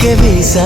గుండెకే వేసా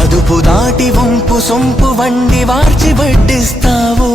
అదుపు దాటి వంపు సొంపు వండి వార్చి వడ్డిస్తావో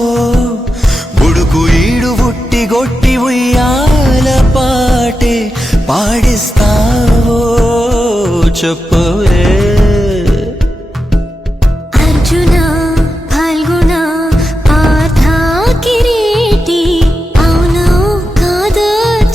గుడుకు ఈడు ఉట్టి గొట్టి ఉయ్యాల పాటే పాడిస్తావో చెప్పవే అర్జున ఫల్గుణ పార్థ కిరీటి అవును కాదో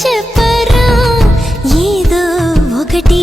చెప్పరా ఏదో ఒకటి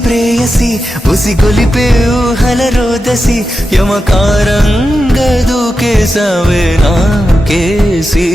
ప్రేయసి ఉసిగొలిపే ఊహల రోదసి యమకారంగా దూకేసావే నాకేసి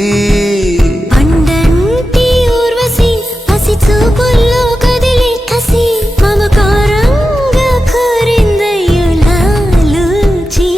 పండంటి ఊర్వశి పసి చూపుల్లో కదిలి కసి మమకారంగా కోరిందయ్యో లాలూచి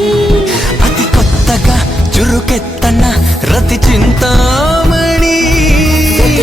అతి కొత్తగా చురుకెత్తన రతి చింతామణి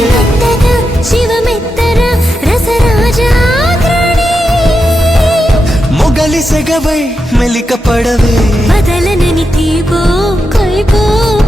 మెత్తగా శివమెత్తర రసరాజా మొగలిసెగవై మెలిక పడవే బదలనని తీపో కైపో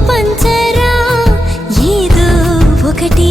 పంచరా ఏదో ఒకటి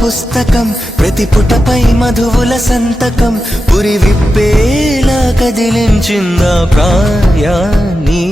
పుస్తకం ప్రతి పుటపై మధువుల సంతకం పురి విప్పేలా కదిలించిందా ప్రాయాన్ని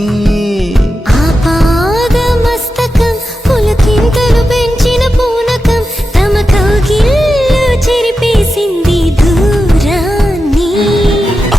ఆపాద మస్తకం పులకింతలు పెంచిన పూనకం తమ కౌగిల్లో చెరిపేసింది దూరాన్ని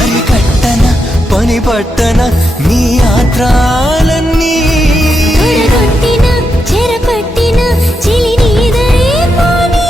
అరికట్టన పని పట్టన నీ ఆత్రాలన్నీ తొడగొట్టిన చెరపట్టిన చిలి నీదరే పోనీ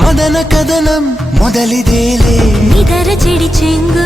మదన కదనం మొదలిదేలే నిదర చెడి చెంగు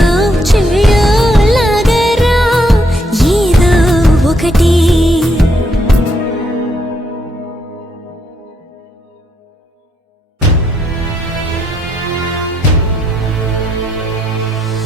చేయలాగరా ఏదో ఒకటి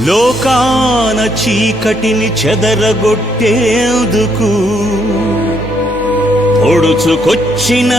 లోకాన చీకటిని చెదరగొట్టేందుకు పొడుచుకొచ్చిన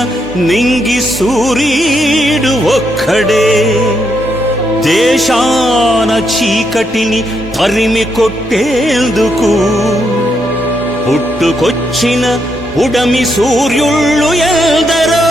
నింగి సూర్యుడు ఒక్కడే దేశాన చీకటిని తరిమి కొట్టేందుకు పుట్టుకొచ్చిన ఉడమి సూర్యుళ్ళు ఎందరో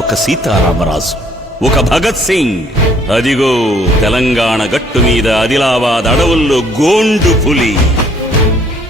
ఒక సీతారామరాజు ఒక భగత్ సింగ్ అదిగో తెలంగాణ గట్టు మీద ఆదిలాబాద్ అడవుల్లో గోండు పులి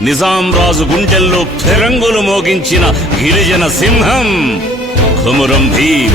నిజాం రాజు గుండెల్లో ఫిరంగులు మోగించిన గిరిజన సింహం కొమురం భీం.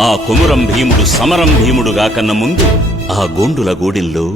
ఆ కొమురం భీముడు సమరం భీముడుగా కన్న ముందు ఆ గోండుల గూడెల్లో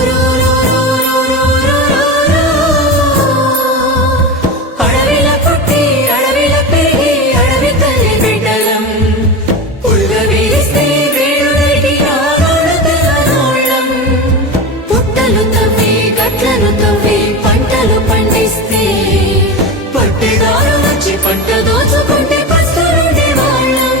పంట దోచుకుంటే పస్తులుండే వాళ్ళం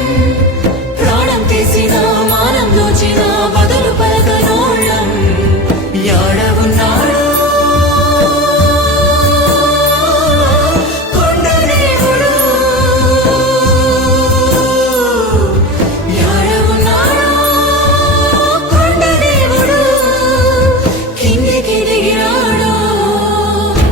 ప్రాణ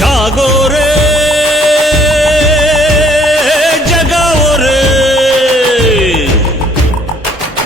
జాగోరే జగావోరే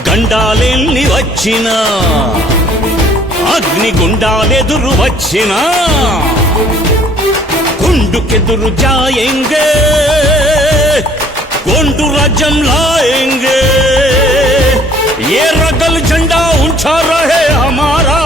గండాలెల్లి వచ్చినా అగ్నిగుండాలెదురు వచ్చినా గుండుకెదురు జాయేంగే गोंडू राज्यम लाएंगे ये रगल झंडा ऊंचा रहे हमारा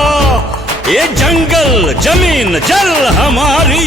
ये जंगल जमीन जल हमारी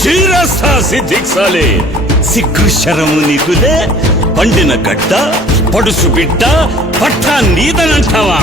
చీరస్తా సిద్ధిక్సాలే సిగ్గు శరము నీకులే పండిన గడ్డ పడుసు బిడ్డ పట్ట నీదనంటావా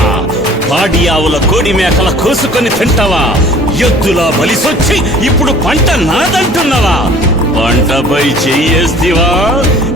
పాడి ఆవుల కోడి మేకల కోసుకొని తింటావా ఎద్దులా బలిసొచ్చి ఇప్పుడు పంట నాదంటున్నావా పంటపై చెయ్యేస్తివా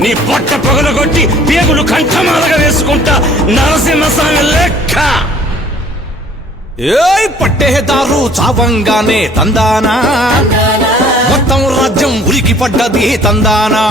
నీ పొట్ట పగలగొట్టి పేగులు కంఠమాలగా వేసుకుంటా నరసింహస్వామి లెక్క ఏయ్ పట్టేదారు చావంగానే తందానా మొత్తం రాజ్యం ఉరికి పడ్డది తందానా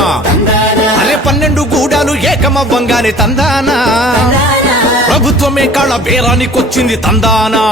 అరే 12 గూడాలు ఏకమవ్వంగానే తందానా ప్రభుత్వమే కాళ్ళ బేరానికొచ్చింది తందానా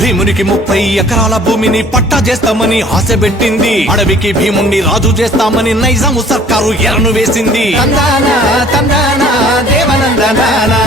భీమునికి 30 ఎకరాల భూమిని పట్టా చేస్తామని ఆశ పెట్టింది అడవికి భీముణ్ణి రాజు చేస్తామని నైజాము సర్కారు ఎరను వేసింది తందానా తందానా దేవనందనానా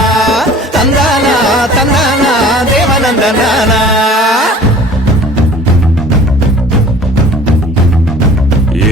తందానా తందానా దేవనందనానా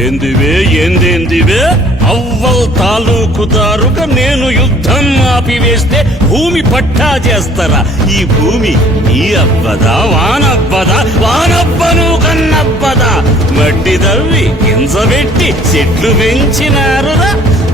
ఏందివే ఏందేందివే అవ్వల్ తాలూకుదారుగా నేను యుద్ధం ఆపివేస్తే భూమి పట్టా చేస్తారా ఈ భూమి నీ అబ్బదా వానబ్బదా వానబ్బను కన్నబ్బదా మట్టి దవ్వి గింజబెట్టి చెట్లు పెంచినారురా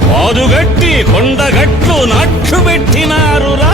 పాదుగట్టి కొండగట్లు నట్లు పెట్టినారురా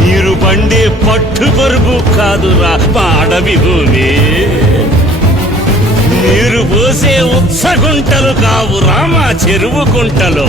నీరు పండే పట్టు పరుగు కాదురా మా అడవి భూమి నీరు పోసే ఉత్సగుంటలు కావు రామా చెరువు కుంటలు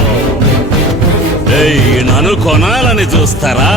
నన్ను కొనాలని చూస్తారా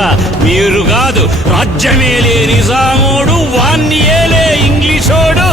మీరు కాదు రాజ్యమేలే నిజామోడు వాణ్ణి ఏలే ఇంగ్లీషోడు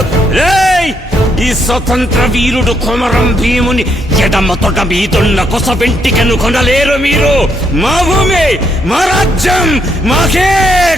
ఈ స్వతంత్ర వీరుడు కొమరం భీముని ఎడమ తొట మీదున్న కొస వెంటికను కొనలేరు మీరు మా భూమి మా రాజ్యం మాకే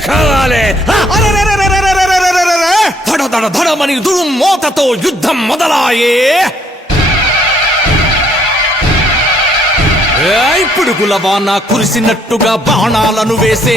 కావాలి ధడ ధడ ధడమని దుడుం మోతతో యుద్ధం మొదలాయే పిడుగుల వాన కురిసినట్టుగా బాణాలను వేసే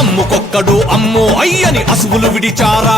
అమ్ముకొక్కడు అమ్మో అయ్యని అసువులు విడిచారా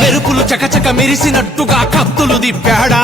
మెరుపులు చకచక మెరిసినట్టుగా కత్తులు దిప్పాడా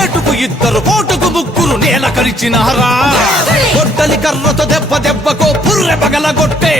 ఏటుకు 2 కోటుకు 3 నేల కరిచినారా కొట్టలి కర్రతో దెబ్బ దెబ్బకో పుర్రె పగలగొట్టే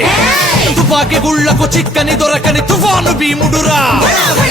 తుపాకి గుళ్లకు చిక్కని దొరకని తుఫాను భీముడురా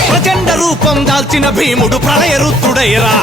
ప్రచండ రూపం దాల్చిన భీముడు ప్రళయ రుద్రుడైరా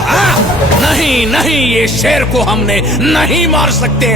నహీ నహీ ఏ షేర్ కు హమ్నే నహీ మార్ సక్తే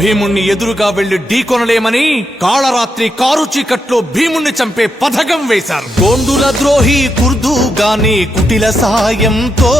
భీముణ్ణి ఎదురుగా వెళ్లి ఢీకొనలేమని కాళరాత్రి కారు చీకట్లో భీముణ్ణి చంపే పథకం వేశారు గోండుల ద్రోహి కుర్దు గాని కుటిల సాయంతో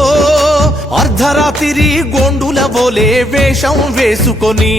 అర్ధరాత్రి గోండుల బోలే వేషం వేసుకొని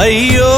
అయ్యో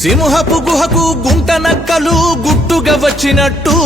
సింహపు గుహకు గుంట నక్కలు గుట్టుగా వచ్చినట్టు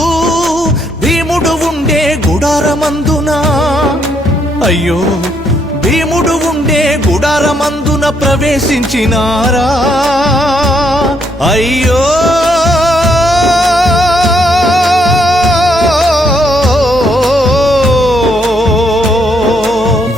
భీముడు ఉండే గుడారమందున అయ్యో భీముడు ఉండే గుడారమందున ప్రవేశించినారా అయ్యో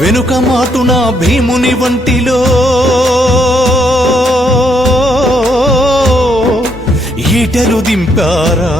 వెనుక మాటున భీముని వంటిలో ఈటెలు దింపారా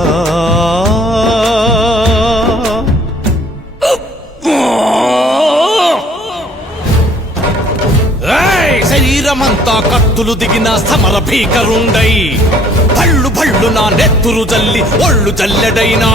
శరీరమంతా కత్తులు దిగిన సమర భీకరుండై భళ్ళు భళ్ళు నా నెత్తురు జల్లి ఒళ్ళు జల్లెడైనా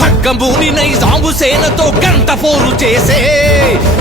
ఖడ్గమూని నైజాము సేనతో గంట పోరు చేసే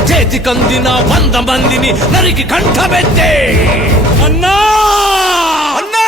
చేతికందిన 100 మందిని నరికి కంఠబెట్టే అన్నా అన్నా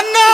అన్నా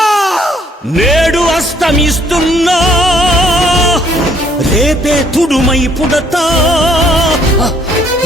నేడు అస్తమిస్తున్నా రేపే తుడుమై పుడతా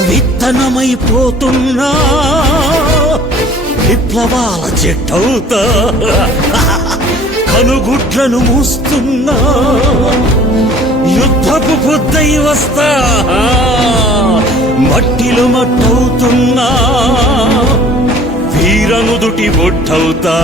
విత్తనమైపోతున్నా విప్లవాల చెట్టవుతా కనుగుడ్లను మూస్తున్నా యుద్ధపు బుద్ధై వస్తా మట్టిలో మట్టవుతున్నా వీరనుదుటి పుట్టి బొట్టవుతా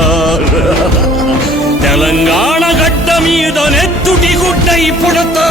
తెలంగాణ గడ్డ మీద నెత్తుటి గుడ్డై పుడతా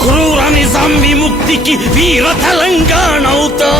క్రూర నిజాం విముక్తికి వీర తెలంగాణ అవుతా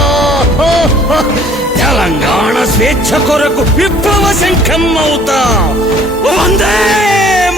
తెలంగాణ స్వేచ్ఛ కొరకు విప్లవ శంఖం అవుతా వందే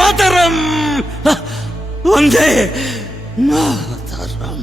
మాతరం వందే మాతరం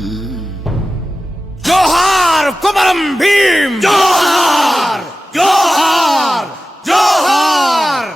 జోహార్ కుమరం భీమ్ జోహార్ జోహార్ జోహార్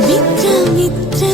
మిత్ర మిత్ర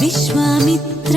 విశ్వామిత్ర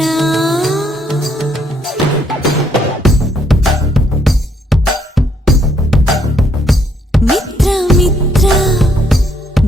మిత్ర మిత్ర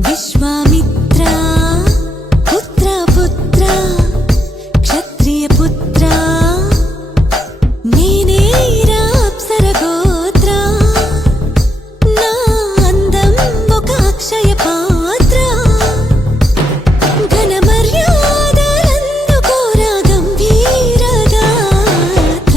విశ్వామిత్ర పుత్ర పుత్ర క్షత్రియ పుత్ర నేనే అప్సర గోత్ర నా అందం ఒక అక్షయ పాత్ర ఘన మర్యాదలందుకోరా గంభీర గాత్ర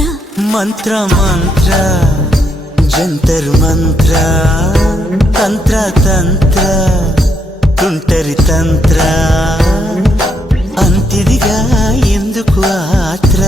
మంత్ర మంత్ర జంతర్ మంత్ర తంత్ర తంత్ర తుంటరి తంత్ర అంతిదిగా ఎందుకు ఆత్ర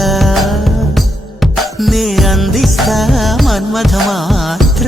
నే అందిస్తా మన్మథ మాత్ర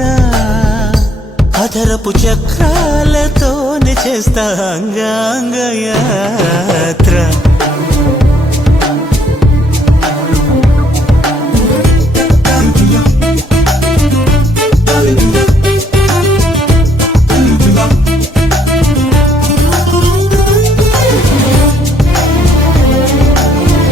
అధరపు చక్రాలతోనే చేస్తా అంగాంగయాత్ర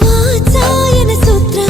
వాత్సాయన సూత్ర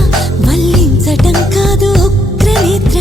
వల్లించటం కాదు ఉగ్రనేత్ర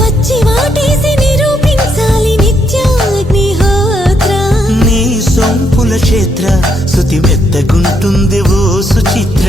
వచ్చి వాటేసి నిరూపించాలి నిత్యాగ్నిహోత్ర నీ సొంపుల క్షేత్ర శృతి మెత్తగుంటుంది ఓ సుచిత్ర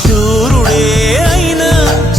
శూరుడే అయినా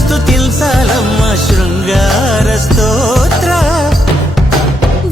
స్తుతించాలమ్మ శృంగార స్తోత్ర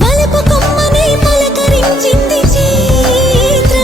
వలపు కొమ్మనే పలకరించింది చైత్ర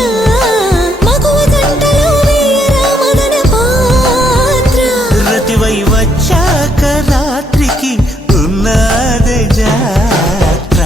మగువ జంటలో వేయరా మదన పాత్ర రతివై వచ్చాక రాత్రికి ఉన్నదే జాత్ర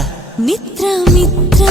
మిత్ర మిత్ర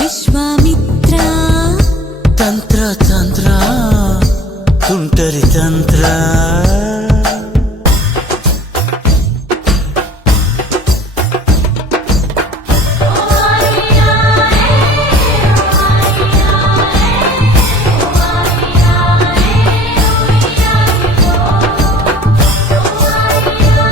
విశ్వామిత్ర తంత్ర తంత్ర తుంటరి తంత్ర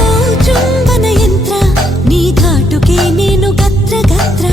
ఓ చుంబన యంత్ర నీ ధాటుకే నేను గత్ర గత్ర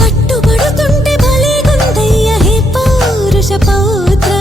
పట్టుబడుతుంటే భలే గుందయ్య హే పౌరుష పౌత్ర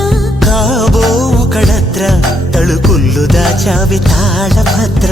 కాబోవు కడత్ర తళుకుళ్ళు దాచావి తాళభద్ర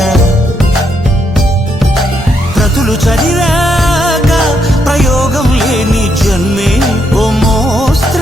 ప్రతులు చదివాక ప్రయోగం లేని జన్మే ఓ మోస్త్ర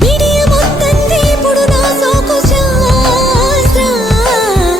బిడియ మొత్తంది ఇప్పుడు నా సోకు శాస్త్ర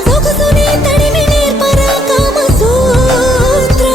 సొగసునే తడిమి నేర్పరా కామ సూత్ర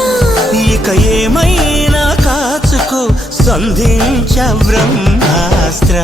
ఇక ఏమైనా కాచుకో సంధించ బ్రహ్మాస్త్ర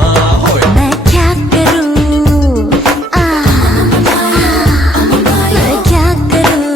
मैं क्या करूं मैं क्या करूं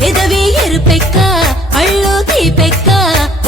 పెదవి ఎరుపెక్క అళ్ళు తీపెక్క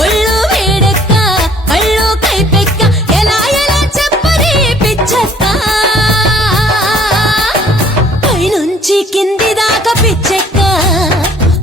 ఒళ్ళు వేడెక్క కళ్ళు కైపెక్క ఎలా ఎలా చెప్పని పిచ్చెక్క పైనుంచి కింది దాకా పిచ్చెక్క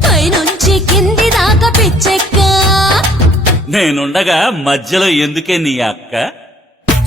పైనుంచి కింది దాకా పిచ్చెక్క నేనుండగా మధ్యలో ఎందుకే నీ అక్క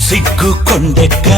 సిగ్గు కొండెక్క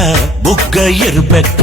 బుగ్గ ఎరుపెక్క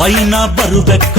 పైన బరువెక్క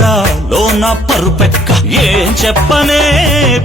లోన పరుపెక్క ఏం చెప్పనే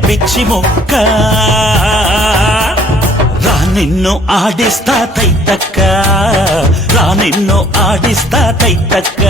పిచ్చి మొక్క రా నిన్ను ఆడిస్తా తైతక్క రా నిన్ను ఆడిస్తా తైతక్క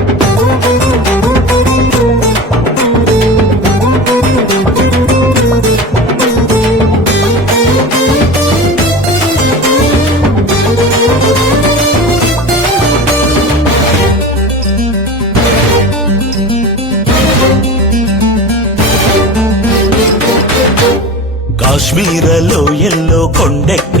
కాశ్మీరలో ఎల్లో కొండెక్క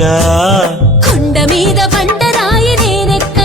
కొండ మీద బండరాయి నేనెక్క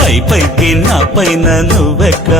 పై పైకి నా పైన నువ్వెక్క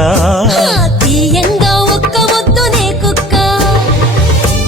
తీయంగా ఒక్క ముద్దు నే కుక్క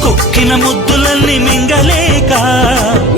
కుక్కిన ముద్దులన్నీ మింగలేక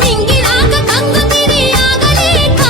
మింగినాక కంగు తిని ఆగలేక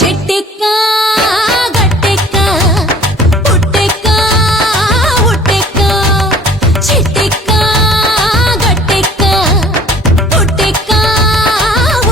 చెట్టెక్క గట్టెక్క పుట్టెక్క ఉట్టెక్క చెట్టెక్క గట్టెక్క పుట్టెక్క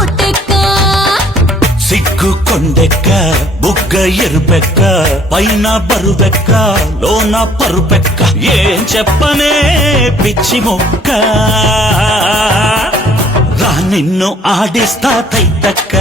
ఉట్టెక్క సిగ్గు కొండెక్క బుగ్గ ఎరుపెక్క పైన బరువెక్క లోన పరుపెక్క ఏం చెప్పనే పిచ్చి మొక్క రా నిన్ను ఆడిస్తా తైతక్క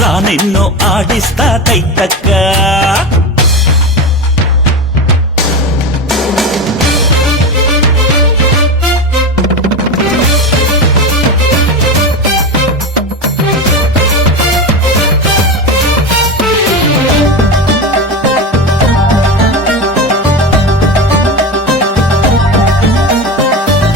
రా నిన్ను ఆడిస్తా తైతక్క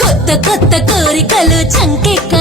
కొత్త కొత్త కోరికలు చంకెక్క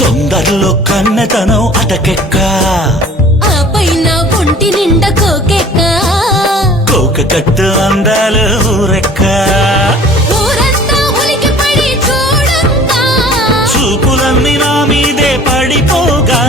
తొందరలో కన్నెతనం అటకెక్క ఆ పైన ఒంటి నిండా కోకెక్క కోక కట్టు అందాలు ఊరెక్క ఊరంతా ఉలికి పడి చూడంతా చూపులన్నీ నా మీదే పడిపోగా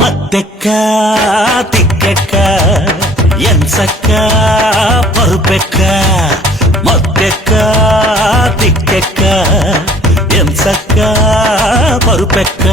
మత్తెక్క తిక్కెక్క ఎంచక్క పరుపెక్క మత్తెక్క తిక్కెక్క ఎంచక్క పరుపెక్క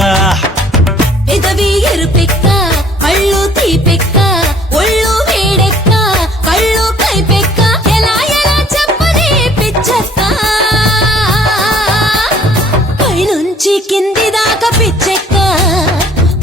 పెదవి ఎరుపెక్క అళ్ళు తీపెక్క ఒళ్ళు వేడెక్క కళ్ళు కైపెక్క ఎలా ఎలా చెప్పని పిచ్చెక్క పైనుంచి కింది దాకా పిచ్చెక్క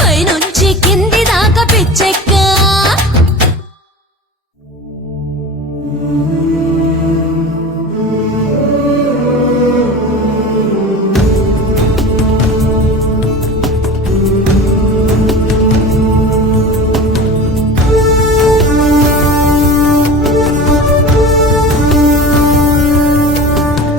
పైనుంచి కింది దాకా పిచ్చెక్క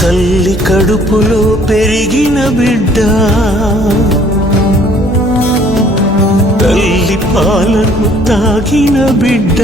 తల్లి కడుపులో పెరిగిన బిడ్డ తల్లి పాలను తాగిన బిడ్డ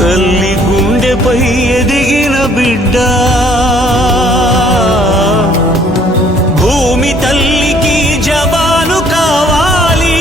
తల్లి గుండెపై ఎదిగిన బిడ్డ భూమి తల్లికి జవాను కావాలి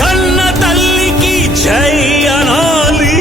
కన్న తల్లికి జై అనాలి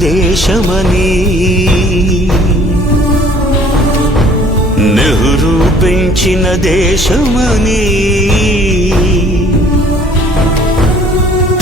దేశమని నెహ్రూ పెంచిన దేశమని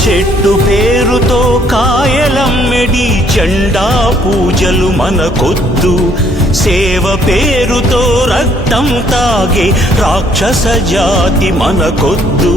చెట్టు పేరుతో కాయలమ్మెడి జెండా పూజలు మనకొద్దు సేవ పేరుతో రక్తం తాగే రాక్షస జాతి మనకొద్దు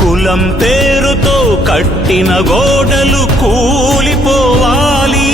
కులం పేరుతో కట్టిన గోడలు కూలిపోవాలి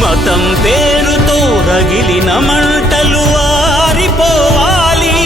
మతం పేరుతో రగిలిన మంటలు ఆరిపోవాలి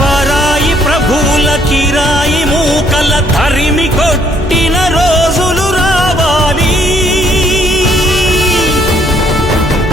పరాయి ప్రభువుల కిరాయి మూకల తరిమి కొట్టిన రోజులు రావాలి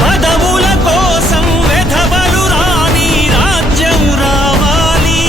పదవుల కోసం వెధవలు రాని రాజ్యం రావాలి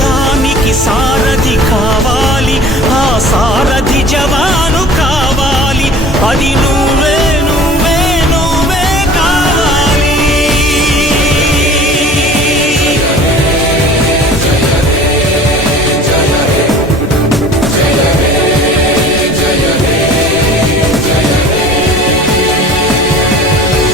దానికి సారథి కావాలి ఆ సారథి జవాను కావాలి అది నువ్వే నువ్వే నువ్వే కావాలి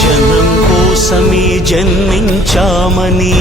జనం కోసమే జన్మించామని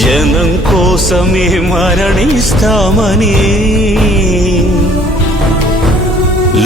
జనం కోసమే మరణిస్తామని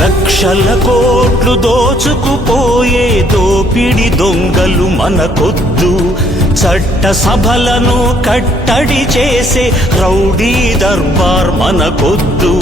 లక్షల కోట్లు దోచుకుపోయే దోపిడి దొంగలు మనకొద్దు చట్ట సభలను కట్టడి చేసే రౌడీ దర్బార్ మనకొద్దు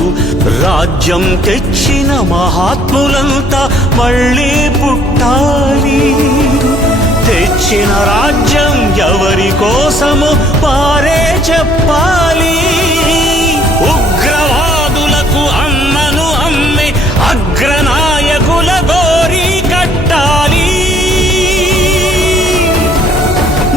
రాజ్యం తెచ్చిన మహాత్ములంతా మళ్ళీ పుట్టాలి తెచ్చిన రాజ్యం ఎవరి కోసము వారే చెప్పాలి ఉగ్రవాదులకు అమ్మను అమ్మి అగ్రనాయకుల గోరి కట్టాలి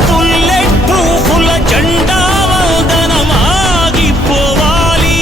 బుల్లెట్ ప్రూఫుల జెండా వందనం ఆగిపోవాలి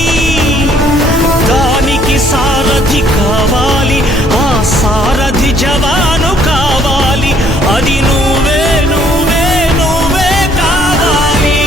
దానికి సారథి కావాలి ఆ సారథి జవాను కావాలి అది నువ్వే నువ్వే నువ్వే కావాలి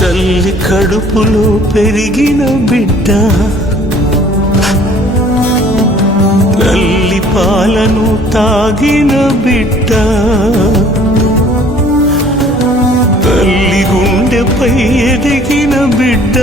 తల్లి కడుపులో పెరిగిన బిడ్డ తల్లి పాలను తాగిన బిడ్డ తల్లి గుండెపై ఎదిగిన బిడ్డ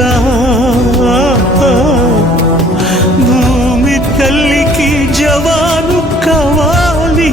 భూమి తల్లికి జవాను కావాలి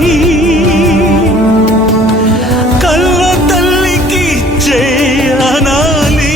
కళ్ళ తల్లికి చేయనాలి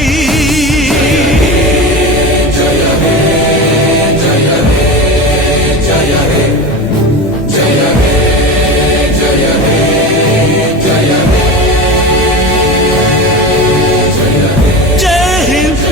జై హింద్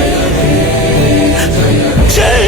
జై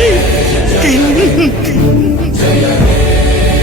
హింద్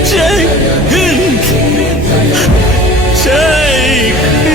జై హింద్ జై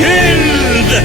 హింద్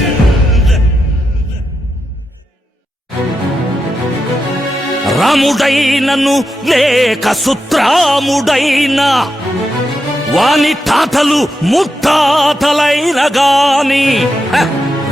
రాముడైనను లేక సుత్రాముడైన వాని తాతలు ముత్తాతలైన గాని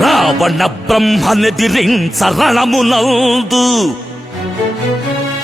రావణ బ్రహ్మనెదిరించ రణమునందు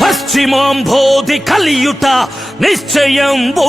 పశ్చిమాంబోధి కలియుట నిశ్చయంబూ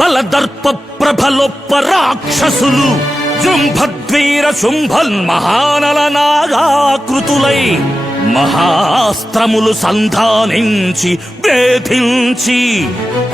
బలదర్ప ప్రభలొప్ప రాక్షసులు జృంభద్వీర శుంభన్ మహానల నాగాకృతులై మహాస్త్రములు సంధానించి వేధించి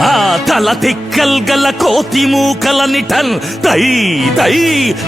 ఆ తల తిక్కల్గల కోతి మూకలనిటన్ దై దై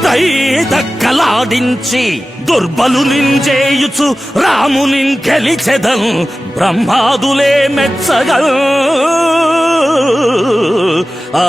దై దక్కలాడించి దుర్బలు నింజేయుచు రాముని గెలిచెదన్ బ్రహ్మాదులే మెచ్చగల్ ఆ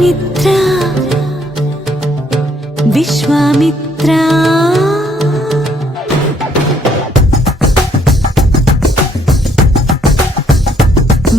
మిత్ర విశ్వామిత్ర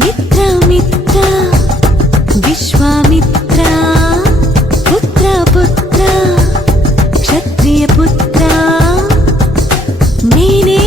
మిత్ర మిత్ర విశ్వామిత్ర పుత్ర పుత్ర క్షత్రియ పుత్ర నేనే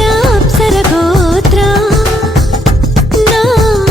రాప్సర గోత్ర నా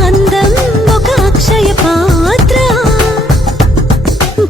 అందం ఒక అక్షయ పాత్ర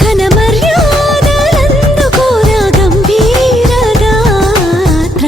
ఘన మర్యాదలందుకోరా గంభీర గాత్ర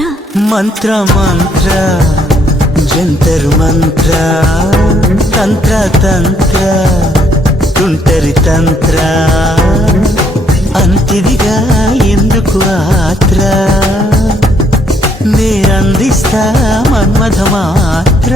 మంత్ర మంత్ర జంతర్ మంత్ర తంత్ర తంత్ర తుంటరి తంత్ర అంతిదిగా ఎందుకు ఆత్ర నే అందిస్తా మన్మథ మాత్ర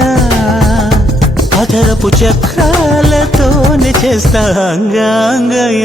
అధరపు చక్రాలతోనే చేస్తా అంగాంగయాత్ర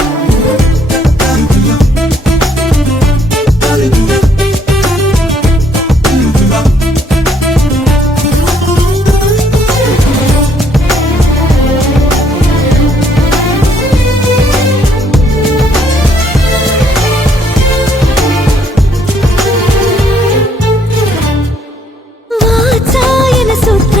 వాత్సాయన సూత్ర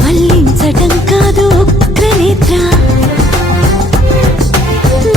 మళ్లించటం కాదు ఉగ్రనేత్ర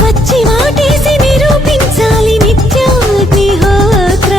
వచ్చి వాటేసి నిరూపించాలి నిత్యాగ్నిహోత్ర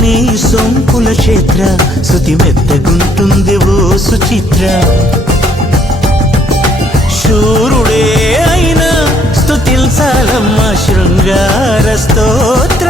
నీ సొంపుల క్షేత్ర శృతి మెత్తగుంటుంది ఓ సుచిత్ర శూరుడే అయినా స్తుతిల్సాలమ్మ శృంగార స్తోత్ర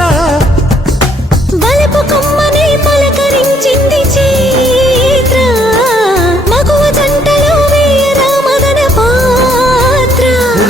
బలపు కొమ్మనే పలకరించింది చైత్ర మగువ జంటలో వేయరా మదన పాత్ర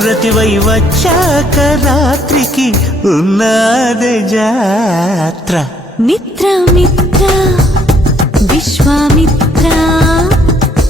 రతివై వచ్చాక రాత్రికి ఉన్నదే జాత్ర మిత్ర మిత్ర విశ్వామిత్ర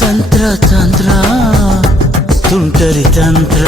తంత్ర తంత్ర తుంటరి తంత్ర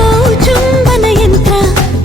ఓ చుంబన యంత్ర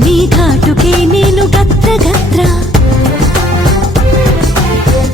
నీ ఘాటుకే నేను గత్ర గత్ర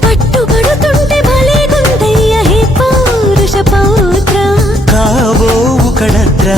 పట్టుబడుతుంటే భలే గుందయ్య హే పౌరుష పౌత్ర కాబోవు కళత్ర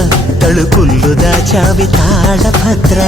తలుపుళ్ళు దాచావి తాళభద్ర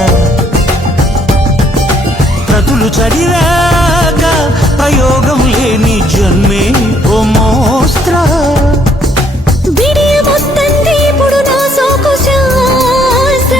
ప్రతులు చదివాక ప్రయోగం లేని జన్మే ఓ మోస్త్ర బిడియ మొత్తంది ఇప్పుడు నా సోకు శాస్త్ర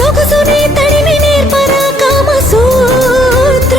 సొగసునే తడిమి నేర్పరా కామ సూత్ర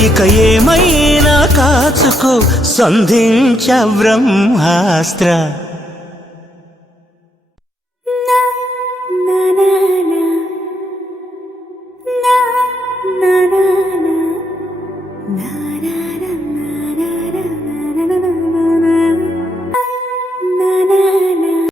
ఇక ఏమైనా కాచుకో సంధించ బ్రహ్మాస్త్ర